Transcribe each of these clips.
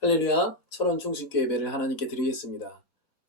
할렐루야, 철원중심교 예배를 하나님께 드리겠습니다.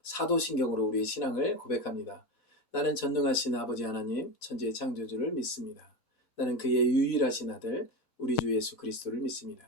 사도신경으로 우리의 신앙을 고백합니다. 나는 전능하신 아버지 하나님, 천지의 창조주를 믿습니다. 나는 그의 유일하신 아들, 우리 주 예수 그리스도를 믿습니다.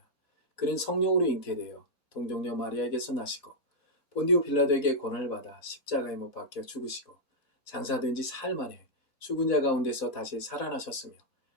그는 성령으로 잉태되어 동정녀 마리아에게서 나시고 본디오 빌라도에게 고난을 받아 십자가에 못 박혀 죽으시고 장사된 지 사흘 만에 죽은 자 가운데서 다시 살아나셨으며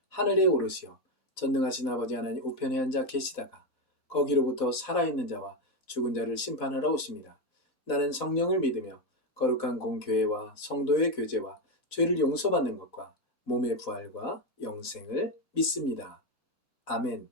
하늘에 오르시어 전능하신 아버지 하나님 우편에 앉아 계시다가 거기로부터 살아있는 자와 죽은 자를 심판하러 오십니다. 나는 성령을 믿으며 거룩한 공교회와 성도의 교제와 죄를 용서받는 것과 몸의 부활과 영생을 믿습니다. 아멘.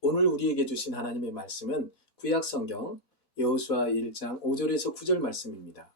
오늘 우리에게 주신 하나님의 말씀은 구약성경 여호수아 1장 5절에서 9절 말씀입니다.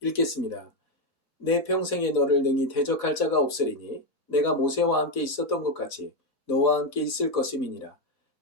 읽겠습니다. 내 평생에 너를 능히 대적할 자가 없으리니 내가 모세와 함께 있었던 것 같이 너와 함께 있을 것임이니라.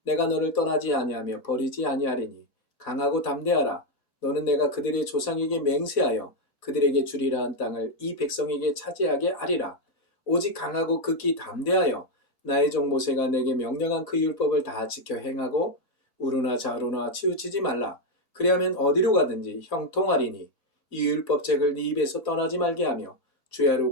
내가 너를 떠나지 아니하며 버리지 아니하리니 강하고 담대하라. 너는 내가 그들의 조상에게 맹세하여 그들에게 주리라 한 땅을 이 백성에게 차지하게 하리라. 오직 강하고 극히 담대하여 나의 종 모세가 내게 명령한 그 율법을 다 지켜 행하고 우르나 좌로나 치우치지 말라. 그리하면 어디로 가든지 형통하리니 이 율법책을 네 입에서 떠나지 말게 하며 주야로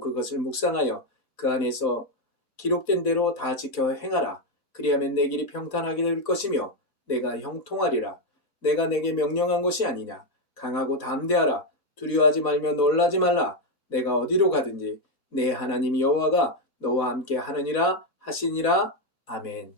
그것을 묵상하여 그 안에서 기록된 대로 다 지켜 행하라. 그리하면 내 길이 평탄하게 될 것이며 내가 형통하리라. 내가 내게 명령한 것이 아니냐. 강하고 담대하라. 두려워하지 말며 놀라지 말라. 내가 어디로 가든지 내 하나님 여호와가 너와 함께 하느니라 하시니라. 아멘.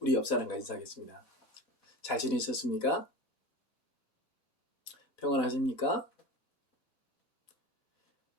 우리 옆 사람과 인사하겠습니다. 잘 지내셨습니까? 평안하십니까?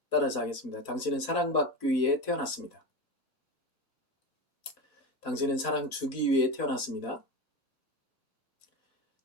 따라서 하겠습니다. 당신은 사랑받기 위해 태어났습니다. 당신은 사랑 주기 위해 태어났습니다.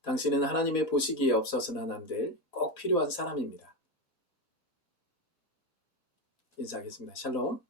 당신은 하나님의 보시기에 없어서는 안 될 꼭 필요한 사람입니다. 인사하겠습니다. 샬롬,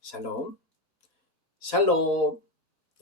샬롬, 샬롬.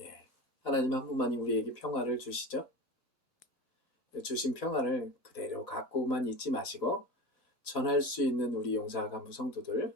예, 하나님 한 분만이 우리에게 평화를 주시죠. 주신 평화를 그대로 갖고만 있지 마시고 전할 수 있는 우리 용사 간부 성도들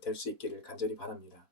될 수 있기를 간절히 바랍니다.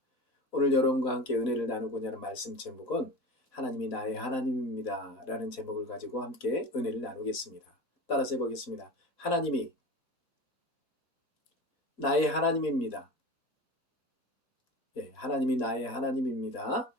오늘 여러분과 함께 은혜를 나누고자 하는 말씀 제목은 하나님이 나의 하나님입니다 라는 제목을 가지고 함께 은혜를 나누겠습니다. 따라서 해보겠습니다. 하나님이 나의 하나님입니다. 예, 하나님이 나의 하나님입니다.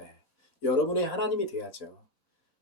예, 여러분의 하나님이 돼야죠.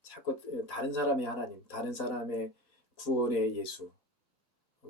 자꾸 다른 사람의 하나님, 다른 사람의 구원의 예수,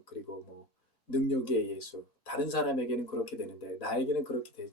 그리고 뭐 능력의 예수, 다른 사람에게는 그렇게 되는데 나에게는 그렇게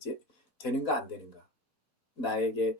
되는가 안 되는가? 나에게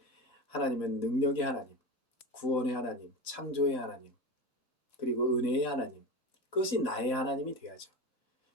하나님은 능력의 하나님, 구원의 하나님, 창조의 하나님, 그리고 은혜의 하나님, 그것이 나의 하나님이 돼야죠.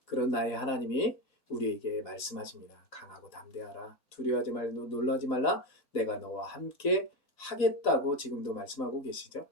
그런 나의 하나님이 우리에게 말씀하십니다. 강하고 담대하라. 두려워하지 말고 놀라지 말라. 내가 너와 함께 하겠다고 지금도 말씀하고 계시죠.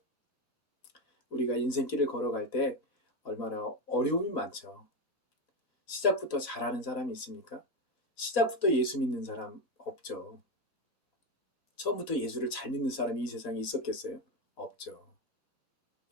우리가 인생길을 걸어갈 때 얼마나 어려움이 많죠. 시작부터 잘하는 사람이 있습니까? 시작부터 예수 믿는 사람 없죠. 처음부터 예수를 잘 믿는 사람이 이 세상에 있었겠어요? 없죠.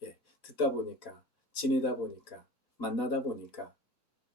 예, 듣다 보니까, 지내다 보니까, 만나다 보니까,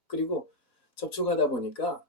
그리고 접촉하다 보니까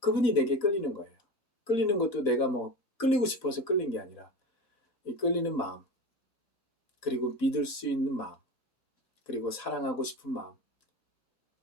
그분이 내게 끌리는 거예요. 끌리는 것도 내가 뭐 끌리고 싶어서 끌린 게 아니라 이 끌리는 마음, 그리고 믿을 수 있는 마음, 그리고 사랑하고 싶은 마음,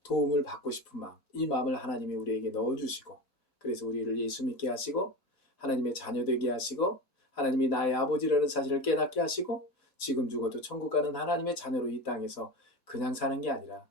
도움을 받고 싶은 마음, 이 마음을 하나님이 우리에게 넣어주시고 그래서 우리를 예수 믿게 하시고 하나님의 자녀 되게 하시고 하나님이 나의 아버지라는 사실을 깨닫게 하시고 지금 죽어도 천국 가는 하나님의 자녀로 이 땅에서 그냥 사는 게 아니라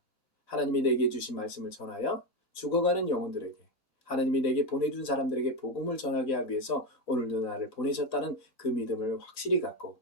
하나님이 내게 주신 말씀을 전하여 죽어가는 영혼들에게 하나님이 내게 보내준 사람들에게 복음을 전하게 하기 위해서 오늘도 나를 보내셨다는 그 믿음을 확실히 갖고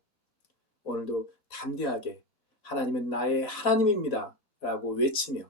오늘도 담대하게 하나님은 나의 하나님입니다 라고 외치며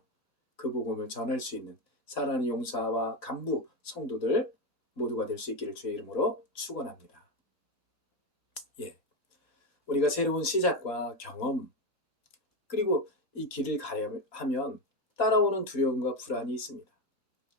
그 복음을 전할 수 있는 사랑하는 용사와 간부 성도들 모두가 될 수 있기를 주의 이름으로 축원합니다. 예, 우리가 새로운 시작과 경험 그리고 이 길을 가려면 따라오는 두려움과 불안이 있습니다.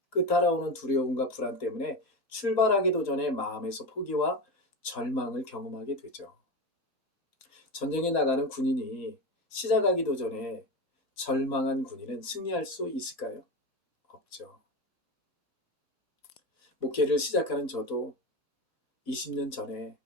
그 따라오는 두려움과 불안 때문에 출발하기도 전에 마음에서 포기와 절망을 경험하게 되죠. 전쟁에 나가는 군인이 시작하기도 전에 절망한 군인은 승리할 수 있을까요? 없죠. 목회를 시작하는 저도 20년 전에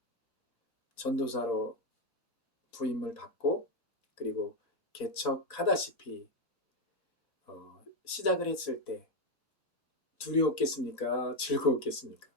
전도사로 부임을 받고 그리고 개척하다시피 시작을 했을 때 두려웠겠습니까? 즐거웠겠습니까?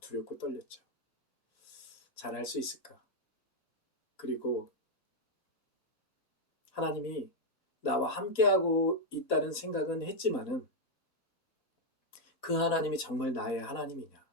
두렵고 떨렸죠. 잘할 수 있을까? 그리고 하나님이 나와 함께하고 있다는 생각은 했지만은 그 하나님이 정말 나의 하나님이냐?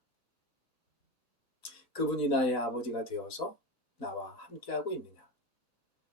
그분이 나의 아버지가 되어서 나와 함께하고 있느냐?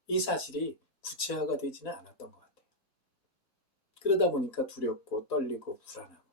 이 사실이 구체화가 되지는 않았던 것 같아요. 그러다 보니까 두렵고 떨리고 불안하고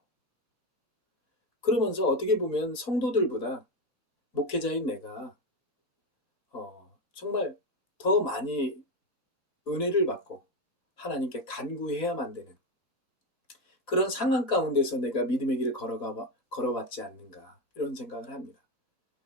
그러면서 어떻게 보면 성도들보다 목회자인 내가 정말 더 많이 은혜를 받고 하나님께 간구해야만 되는 그런 상황 가운데서 내가 믿음의 길을 걸어왔지 않는가 이런 생각을 합니다.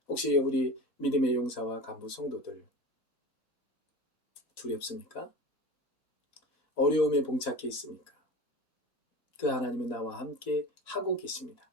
혹시 우리 믿음의 용사와 간부 성도들 두렵습니까? 어려움에 봉착해 있습니까? 그 하나님은 나와 함께 하고 계십니다.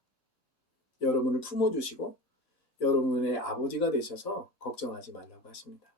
여러분을 품어주시고 여러분의 아버지가 되셔서 걱정하지 말라고 하십니다.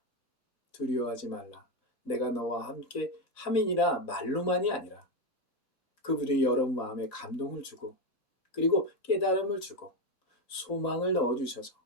두려워하지 말라. 내가 너와 함께 함이니라 말로만이 아니라 그분이 여러분 마음에 감동을 주고 그리고 깨달음을 주고 소망을 넣어주셔서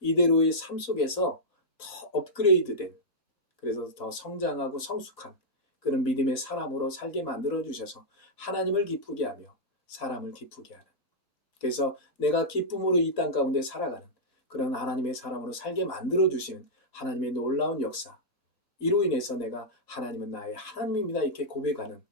이대로의 삶 속에서 더 업그레이드된 그래서 더 성장하고 성숙한 그런 믿음의 사람으로 살게 만들어주셔서 하나님을 기쁘게 하며 사람을 기쁘게 하는 그래서 내가 기쁨으로 이 땅 가운데 살아가는 그런 하나님의 사람으로 살게 만들어주시는 하나님의 놀라운 역사 이로 인해서 내가 하나님은 나의 하나님입니다 이렇게 고백하는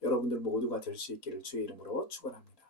여러분들 모두가 될 수 있기를 주의 이름으로 축원합니다.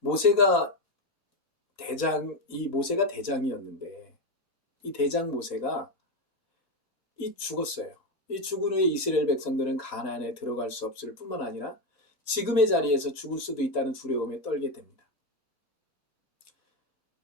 모세가 대장이었는데 이 대장 모세가 죽었어요. 이 죽은 후에 이스라엘 백성들은 가나안에 들어갈 수 없을 뿐만 아니라 지금의 자리에서 죽을 수도 있다는 두려움에 떨게 됩니다.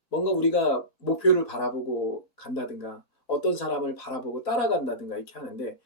뭔가 우리가 목표를 바라보고 간다든가 어떤 사람을 바라보고 따라간다든가 이렇게 하는데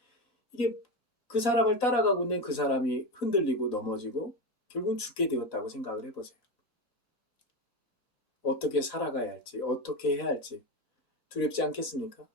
이게 그 사람을 따라가고 있는 그 사람이 흔들리고 넘어지고 결국은 죽게 되었다고 생각을 해보세요. 어떻게 살아가야 할지 어떻게 해야 할지 두렵지 않겠습니까?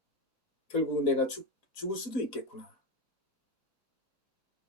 결국은 내가 죽을 수도 있겠구나.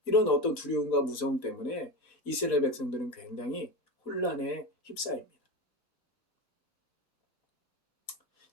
이런 어떤 두려움과 무서움 때문에 이스라엘 백성들은 굉장히 혼란에 휩싸입니다.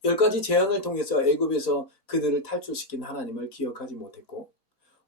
10가지 재앙을 통해서 애굽에서 그들을 탈출시킨 하나님을 기억하지 못했고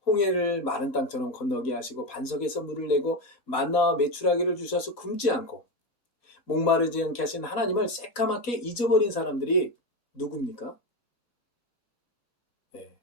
홍해를 마른 땅처럼 건너게 하시고 반석에서 물을 내고 만나와 메추라기를 주셔서 굶지 않고 목마르지 않게 하신 하나님을 새까맣게 잊어버린 사람들이 누굽니까? 네,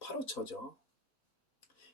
바로 저죠.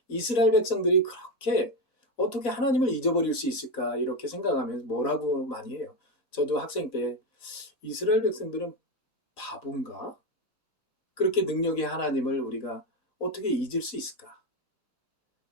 이스라엘 백성들이 그렇게 어떻게 하나님을 잊어버릴 수 있을까 이렇게 생각하면서 뭐라고 많이 해요. 저도 학생 때 이스라엘 백성들은 바본가? 그렇게 능력의 하나님을 우리가 어떻게 잊을 수 있을까?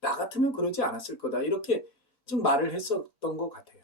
나 같으면 그러지 않았을 거다. 이렇게 좀 말을 했었던 것 같아요.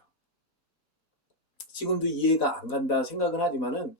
지금도 이해가 안 간다 생각은 하지만은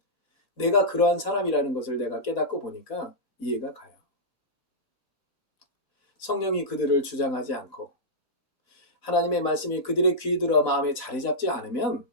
내가 그러한 사람이라는 것을 내가 깨닫고 보니까 이해가 가요. 성령이 그들을 주장하지 않고 하나님의 말씀이 그들의 귀에 들어 마음에 자리 잡지 않으면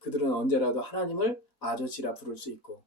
그들은 언제라도 하나님을 아저씨라 부를 수 있고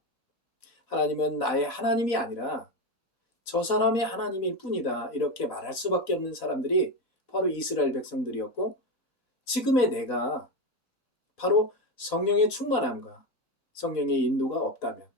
하나님은 나의 하나님이 아니라 저 사람의 하나님일 뿐이다 이렇게 말할 수밖에 없는 사람들이 바로 이스라엘 백성들이었고 지금의 내가 바로 성령의 충만함과 성령의 인도가 없다면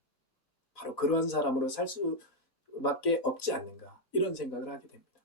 바로 그러한 사람으로 살 수밖에 없지 않는가 이런 생각을 하게 됩니다.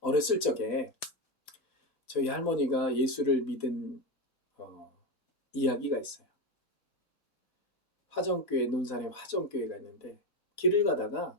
어렸을 적에 저희 할머니가 예수를 믿은 이야기가 있어요. 화정교회, 논산에 화정교회가 있는데 길을 가다가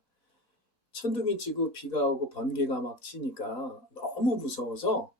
천둥이 치고 비가 오고 번개가 막 치니까 너무 무서워서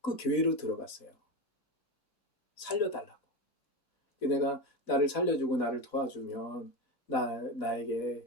그 교회로 들어갔어요. 살려달라고. 내가 나를 살려주고 나를 도와주면 나에게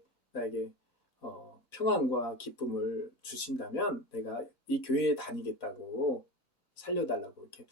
평안과 기쁨을 주신다면 내가 이 교회에 다니겠다고 살려달라고 이렇게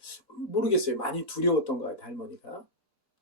모르겠어요. 많이 두려웠던 것 같아요. 할머니가.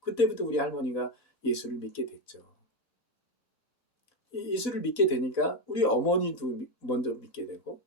그때부터 우리 할머니가 예수를 믿게 됐죠. 예수를 믿게 되니까 우리 어머니도 먼저 믿게 되고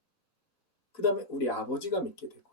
그 다음에 우리 아버지가 믿게 되고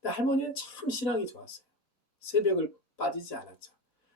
근데 할머니는 참 신앙이 좋았어요. 새벽을 빠지지 않았죠.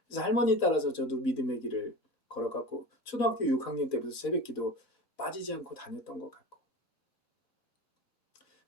그래서 할머니 따라서 저도 믿음의 길을 걸어갔고 초등학교 6학년 때부터 새벽 기도 빠지지 않고 다녔던 것 같고.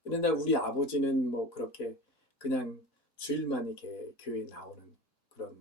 그런데 우리 아버지는 뭐 그렇게 그냥 주일만 이렇게 교회에 나오는 그런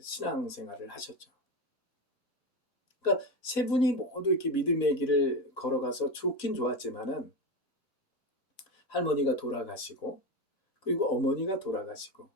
신앙생활을 하셨죠. 그러니까 세 분이 모두 이렇게 믿음의 길을 걸어가서 좋긴 좋았지만은 할머니가 돌아가시고 그리고 어머니가 돌아가시고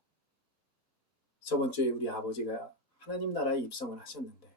저번 주에 우리 아버지가 하나님 나라에 입성을 하셨는데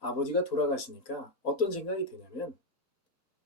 아버지가 돌아가시니까 어떤 생각이 드냐면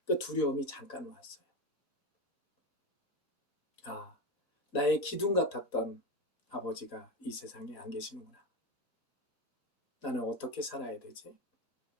그 두려움이 잠깐 왔어요. 아, 나의 기둥 같았던 아버지가 이 세상에 안 계시는구나. 나는 어떻게 살아야 되지?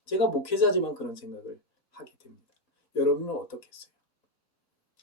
제가 목회자지만 그런 생각을 하게 됩니다. 여러분은 어떻겠어요?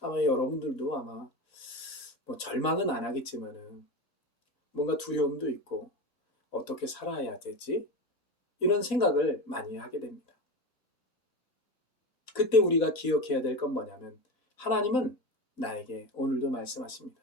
아마 여러분들도 아마 뭐 절망은 안 하겠지만은 뭔가 두려움도 있고 어떻게 살아야 되지? 이런 생각을 많이 하게 됩니다. 그때 우리가 기억해야 될 건 뭐냐면 하나님은 나에게 오늘도 말씀하십니다.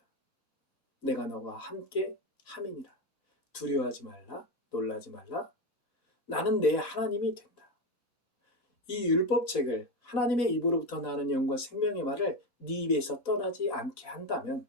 내가 너와 함께 함이니라. 두려워하지 말라. 놀라지 말라. 나는 내 하나님이 된다. 이 율법책을 하나님의 입으로부터 나는 영과 생명의 말을 네 입에서 떠나지 않게 한다면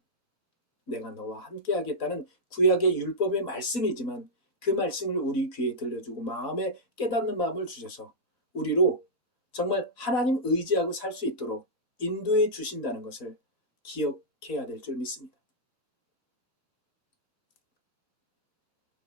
내가 너와 함께 하겠다는 구약의 율법의 말씀이지만 그 말씀을 우리 귀에 들려주고 마음에 깨닫는 마음을 주셔서 우리로 정말 하나님 의지하고 살 수 있도록 인도해 주신다는 것을 기억해야 될 줄 믿습니다.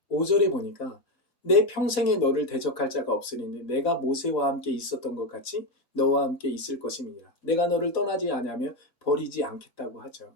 5절에 보니까 내 평생에 너를 대적할 자가 없으니 내가 모세와 함께 있었던 것 같이 너와 함께 있을 것임이니라. 내가 너를 떠나지 아니하며 버리지 않겠다고 하죠.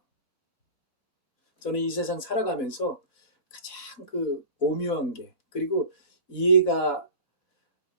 저는 이 세상 살아가면서 가장 그 오묘한 게 그리고 이해가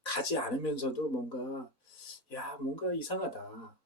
가지 않으면서도 뭔가 이상하다.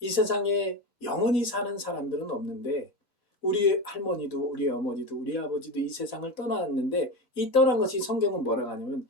이 세상에 영원히 사는 사람들은 없는데 우리 할머니도 우리 어머니도 우리 아버지도 이 세상을 떠났는데 이 떠난 것이 성경은 뭐라고 하냐면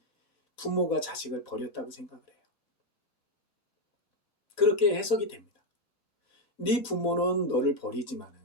부모가 자식을 버렸다고 생각을 해요. 그렇게 해석이 됩니다. 네 부모는 너를 버리지만은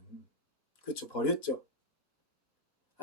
그렇죠. 버렸죠.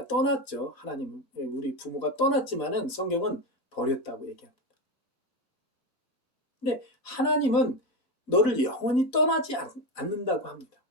떠났죠. 하나님은 우리 부모가 떠났지만은 성경은 버렸다고 얘기합니다. 근데 하나님은 너를 영원히 떠나지 않는다고 합니다.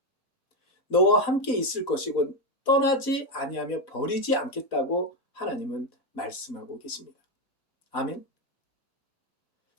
너와 함께 있을 것이고 떠나지 아니하며 버리지 않겠다고 하나님은 말씀하고 계십니다. 아멘.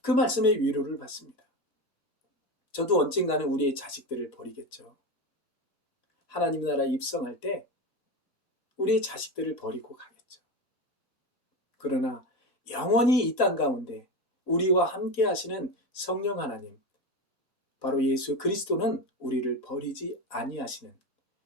그 말씀에 위로를 받습니다. 저도 언젠가는 우리의 자식들을 버리겠죠. 하나님 나라 입성할 때 우리의 자식들을 버리고 가겠죠. 그러나 영원히 이 땅 가운데 우리와 함께 하시는 성령 하나님, 바로 예수 그리스도는 우리를 버리지 아니하시는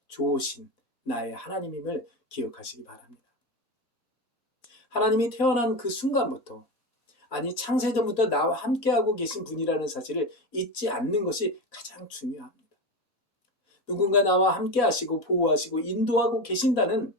좋으신 나의 하나님임을 기억하시기 바랍니다. 하나님이 태어난 그 순간부터 아니 창세전부터 나와 함께하고 계신 분이라는 사실을 잊지 않는 것이 가장 중요합니다. 누군가 나와 함께하시고 보호하시고 인도하고 계신다는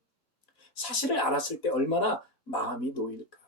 사실을 알았을 때 얼마나 마음이 놓일까.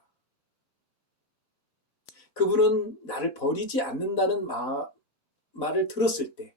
그분은 나를 버리지 않는다는 말을 들었을 때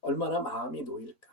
얼마나 마음이 놓일까.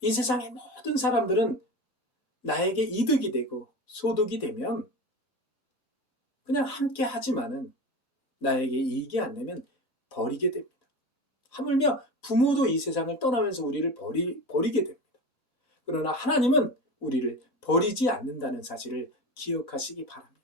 이 세상의 모든 사람들은 나에게 이득이 되고 소득이 되면 그냥 함께 하지만은 나에게 이익이 안 되면 버리게 됩니다. 하물며 부모도 이 세상을 떠나면서 우리를 버리게 됩니다. 그러나 하나님은 우리를 버리지 않는다는 사실을 기억하시기 바랍니다.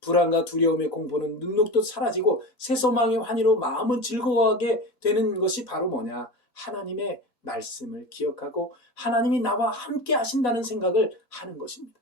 불안과 두려움의 공포는 눈녹도 사라지고 새 소망의 환희로 마음은 즐거워하게 되는 것이 바로 뭐냐? 하나님의 말씀을 기억하고 하나님이 나와 함께 하신다는 생각을 하는 것입니다.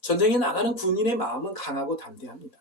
전쟁에 나가는 군인의 마음은 강하고 담대합니다.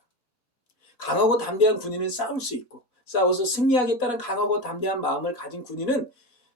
강하고 담대한 군인은 싸울 수 있고 싸워서 승리하겠다는 강하고 담대한 마음을 가진 군인은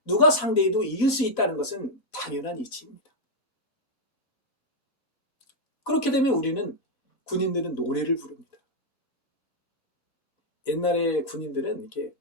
누가 상대해도 이길 수 있다는 것은 당연한 이치입니다. 그렇게 되면 우리는 군인들은 노래를 부릅니다. 옛날에 군인들은 이렇게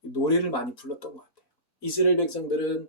노래를 많이 불렀던 것 같아요. 이스라엘 백성들은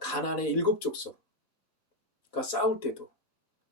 가나안의 7 족속과 싸울 때도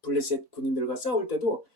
블레셋 군인들과 싸울 때도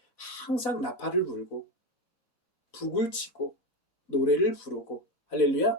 항상 나팔을 불고 북을 치고 노래를 부르고 할렐루야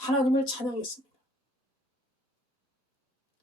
하나님을 찬양했습니다.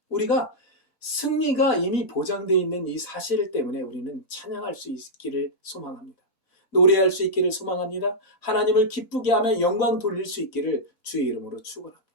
우리가 승리가 이미 보장되어 있는 이 사실 때문에 우리는 찬양할 수 있기를 소망합니다. 노래할 수 있기를 소망합니다. 하나님을 기쁘게 하며 영광 돌릴 수 있기를 주의 이름으로 축원합니다.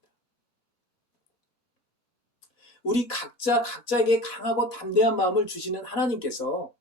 우리 각자에게 강하고 담대한 마음을 주시는 하나님께서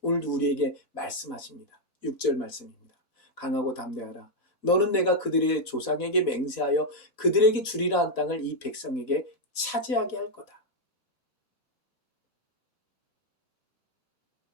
오늘도 우리에게 말씀하십니다. 6절 말씀입니다. 강하고 담대하라. 너는 내가 그들의 조상에게 맹세하여 그들에게 주리라 한 땅을 이 백성에게 차지하게 할 거다.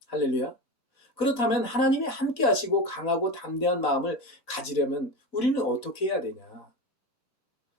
할렐루야. 그렇다면 하나님이 함께 하시고 강하고 담대한 마음을 가지려면 우리는 어떻게 해야 되냐?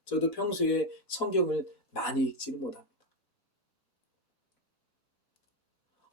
저도 평소에 성경을 많이 읽지는 못합니다.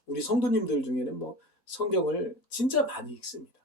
우리 성도님들 중에는 성경을 진짜 많이 읽습니다.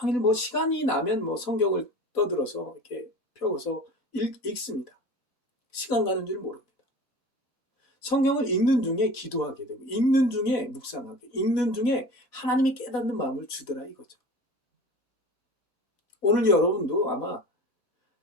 하루 종일 시간이 나면 성경을 떠들어서 이렇게 펴고서 읽습니다. 시간 가는 줄 모릅니다. 성경을 읽는 중에 기도하게 되고, 읽는 중에 묵상하게, 읽는 중에 하나님이 깨닫는 마음을 주더라 이거죠. 오늘 여러분도 아마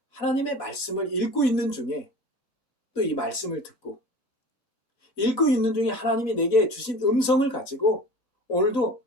하나님의 말씀을 읽고 있는 중에 또 이 말씀을 듣고, 읽고 있는 중에 하나님이 내게 주신 음성을 가지고 오늘도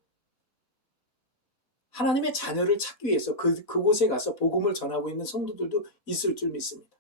하나님의 자녀를 찾기 위해서 그곳에 가서 복음을 전하고 있는 성도들도 있을 줄 믿습니다.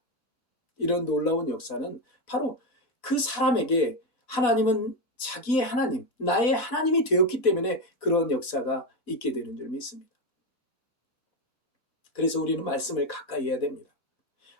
이런 놀라운 역사는 바로 그 사람에게 하나님은 자기의 하나님, 나의 하나님이 되었기 때문에 그런 역사가 있게 되는 줄 믿습니다. 그래서 우리는 말씀을 가까이 해야 됩니다.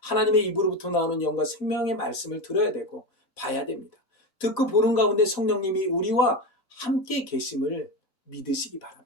하나님의 입으로부터 나오는 영과 생명의 말씀을 들어야 되고 봐야 됩니다. 듣고 보는 가운데 성령님이 우리와 함께 계심을 믿으시기 바랍니다.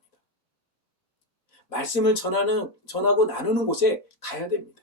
말씀을 전하고 나누는 곳에 가야 됩니다.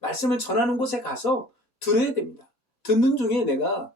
말씀을 전하는 곳에 가서 들어야 됩니다. 듣는 중에 내가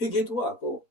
회개도 하고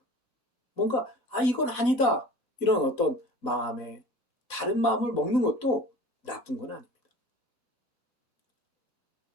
뭔가 이건 아니다 이런 어떤 마음에 다른 마음을 먹는 것도 나쁜 건 아닙니다.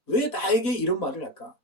왜 나에게 이런 말을 할까?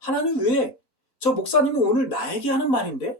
하나님 왜 저 목사님은 오늘 나에게 하는 말인데?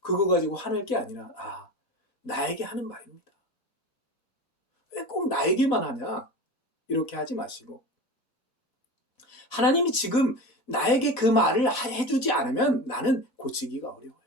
그거 가지고 화낼 게 아니라 나에게 하는 말입니다. 왜 꼭 나에게만 하냐? 이렇게 하지 마시고 하나님이 지금 나에게 그 말을 해주지 않으면 나는 고치기가 어려워요.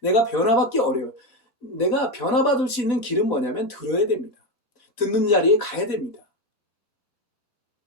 내가 변화받기 어려워요. 내가 변화받을 수 있는 길은 뭐냐면 들어야 됩니다. 듣는 자리에 가야 됩니다.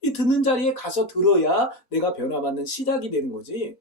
이 듣는 자리에 가서 들어야 내가 변화받는 시작이 되는 거지.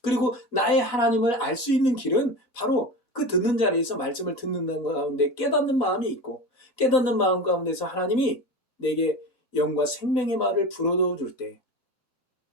그리고 나의 하나님을 알 수 있는 길은 바로 그 듣는 자리에서 말씀을 듣는 가운데 깨닫는 마음이 있고 깨닫는 마음 가운데서 하나님이 내게 영과 생명의 말을 불어넣어 줄 때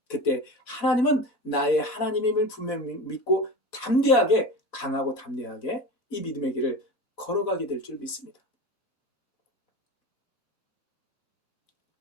그때 하나님은 나의 하나님임을 분명히 믿고 담대하게 강하고 담대하게 이 믿음의 길을 걸어가게 될 줄 믿습니다.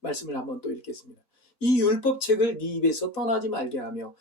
말씀을 한번 또 읽겠습니다. 이 율법책을 네 입에서 떠나지 말게 하며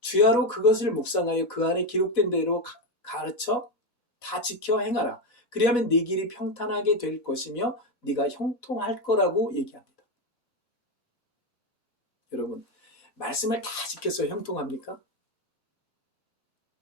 주야로 그것을 묵상하여 그 안에 기록된 대로 가르쳐 다 지켜 행하라. 그리하면 네 길이 평탄하게 될 것이며 네가 형통할 거라고 얘기합니다. 여러분, 말씀을 다 지켜서 형통합니까?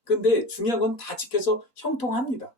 근데 중요한 건 다 지켜서 형통합니다.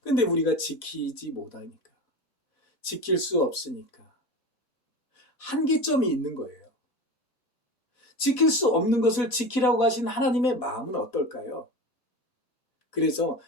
근데 우리가 지키지 못하니까, 지킬 수 없으니까 한계점이 있는 거예요. 지킬 수 없는 것을 지키라고 하신 하나님의 마음은 어떨까요? 그래서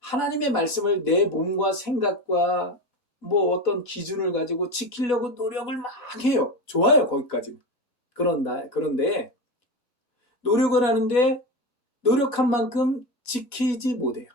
하나님의 말씀을 내 몸과 생각과 어떤 기준을 가지고 지키려고 노력을 막 해요. 좋아요, 거기까지는. 그런데 노력을 하는데 노력한 만큼 지키지 못해요.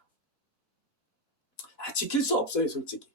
지킬 수 없어요, 솔직히.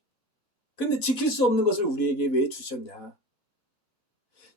근데 지킬 수 없는 것을 우리에게 왜 주셨냐?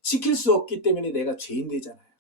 지킬 수 없기 때문에 내가 죄인 되잖아요.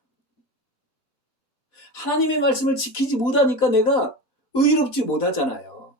하나님의 말씀을 지키지 못하니까 내가 의롭지 못하잖아요.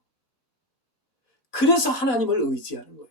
그래서 하나님을 의지하는 거예요.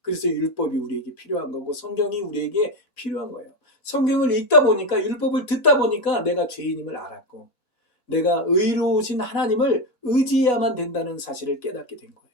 그래서 율법이 우리에게 필요한 거고 성경이 우리에게 필요한 거예요. 성경을 읽다 보니까 율법을 듣다 보니까 내가 죄인임을 알았고 내가 의로우신 하나님을 의지해야만 된다는 사실을 깨닫게 된 거예요.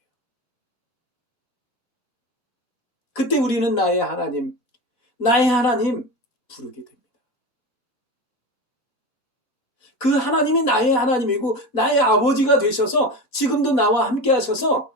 그때 우리는 나의 하나님 부르게 됩니다. 그 하나님이 나의 하나님이고 나의 아버지가 되셔서 지금도 나와 함께 하셔서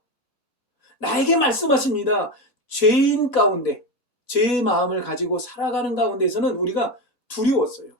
나에게 말씀하십니다. 죄인 가운데, 죄의 마음을 가지고 살아가는 가운데서는 우리가 두려웠어요.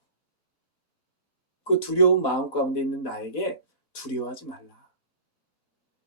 그 두려운 마음 가운데 있는 나에게 두려워하지 말라.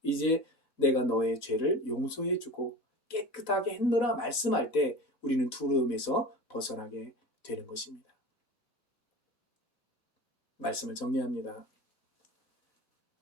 이제 내가 너의 죄를 용서해주고 깨끗하게 했노라 말씀할 때 우리는 두려움에서 벗어나게 되는 것입니다. 말씀을 정리합니다.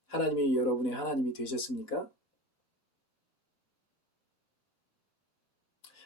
하나님이 여러분의 하나님이 되셨습니까?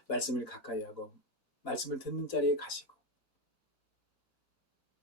말씀을 가까이 하고 말씀을 듣는 자리에 가시고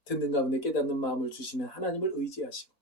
듣는 가운데 깨닫는 마음을 주시는 하나님을 의지하시고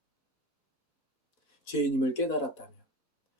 죄인임을 깨달았다면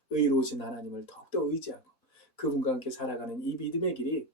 의로우신 하나님을 더욱더 의지하고 그분과 함께 살아가는 이 믿음의 길이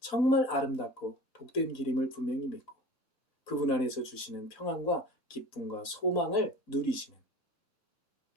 정말 아름답고 복된 길임을 분명히 믿고 그분 안에서 주시는 평안과 기쁨과 소망을 누리시는,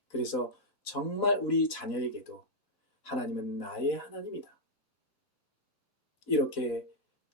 그래서 정말 우리 자녀에게도 하나님은 나의 하나님이다, 이렇게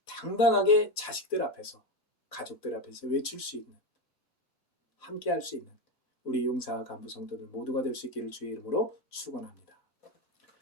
당당하게 자식들 앞에서 가족들 앞에서 외칠 수 있는, 함께 할 수 있는 우리 용사 간부 성도들 모두가 될 수 있기를 주의 이름으로 축원합니다.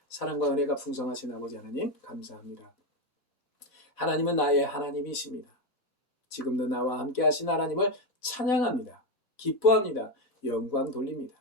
사랑과 은혜가 풍성하신 아버지 하나님 감사합니다. 하나님은 나의 하나님이십니다. 지금도 나와 함께 하신 하나님을 찬양합니다. 기뻐합니다. 영광 돌립니다.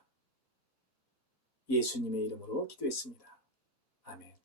예수님의 이름으로 기도했습니다. 아멘.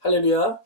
할렐루야.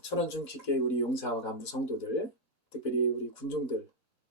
천원중 기계 우리 용사와 간부 성도들, 특별히 우리 군종들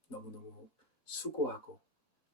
너무너무 수고하고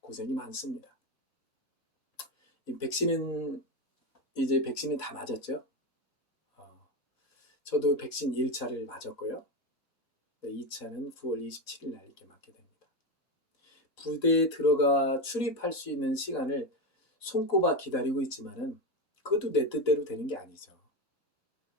고생이 많습니다. 이 백신은 이제 다 맞았죠. 저도 백신 1차를 맞았고요. 2차는 9월 27일 날 이렇게 맞게 됩니다. 부대에 들어가 출입할 수 있는 시간을 손꼽아 기다리고 있지만은 그것도 내 뜻대로 되는 게 아니죠.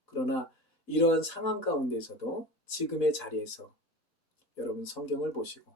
그러나 이러한 상황 가운데서도 지금의 자리에서 여러분 성경을 보시고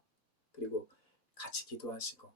그리고 같이 기도하시고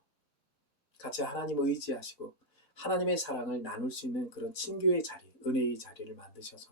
같이 하나님 의지하시고 하나님의 사랑을 나눌 수 있는 그런 친교의 자리, 은혜의 자리를 만드셔서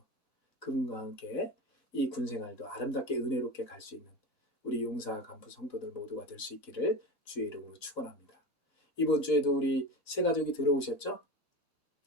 그분과 함께 이 군생활도 아름답게 은혜롭게 갈 수 있는 우리 용사 간부 성도들 모두가 될 수 있기를 주의 이름으로 축원합니다. 이번 주에도 우리 새 가족이 들어오셨죠?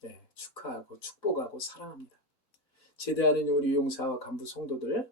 네, 축하하고 축복하고 사랑합니다. 제대하는 우리 용사와 간부 성도들,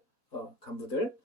간부들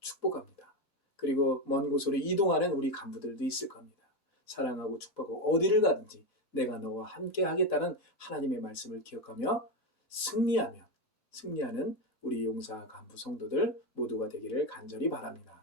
축복합니다. 그리고 먼 곳으로 이동하는 우리 간부들도 있을 겁니다. 사랑하고 축복하고 어디를 가든지 내가 너와 함께 하겠다는 하나님의 말씀을 기억하며 승리하는 우리 용사 간부 성도들 모두가 되기를 간절히 바랍니다.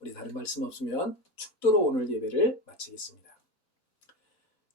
우리 다른 말씀 없으면 축도로 오늘 예배를 마치겠습니다.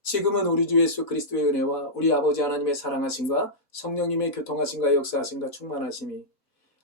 지금은 우리 주 예수 그리스도의 은혜와 우리 아버지 하나님의 사랑하심과 성령님의 교통하심과 역사하심과 충만하심이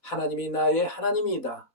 하나님이 나의 하나님이다,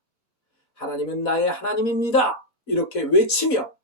하나님은 나의 하나님입니다, 이렇게 외치며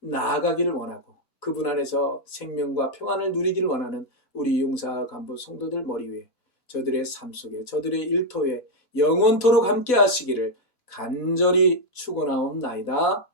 나아가기를 원하고 그분 안에서 생명과 평안을 누리기를 원하는 우리 용사 간부 성도들 머리 위에 저들의 삶 속에 저들의 일터에 영원토록 함께 하시기를 간절히 축원하옵나이다.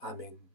아멘.